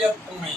તબિયત તમે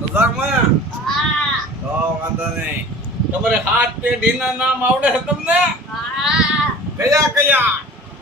મજામાં હા તો વાંધો નહીં તમારે હાથ પેઢીના નામ આવડે છે તમને હા કયા કયા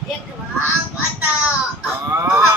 એક રામ હતા હા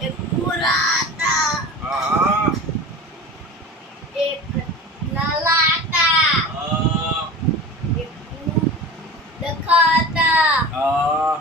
એક પૂરા હતા હા એક નાલા હતા હા એક દખા હતા હા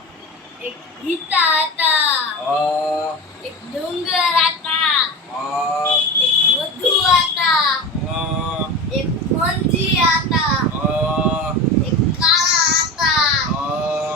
એક ગીતા હતા હા એક ડુંગર હતા હા એક વધુ હતા હા એક મંજી હતા હા એક કાળા હતા હા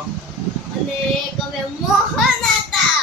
અને એક હવે મોહન હતા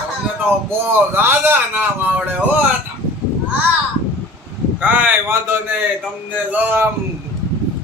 તમને તો બહુ દાદા નામ આવડે હો હા કાઈ વાંધો નહીં તમને જો આમ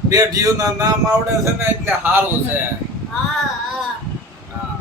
પેઢીઓના નામ આવડે છે ને એટલે સારું છે હા હા હા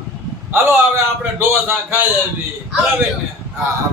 હાલો હવે આપણે ઢોસા ખાઈ આવી બરાબર ને હા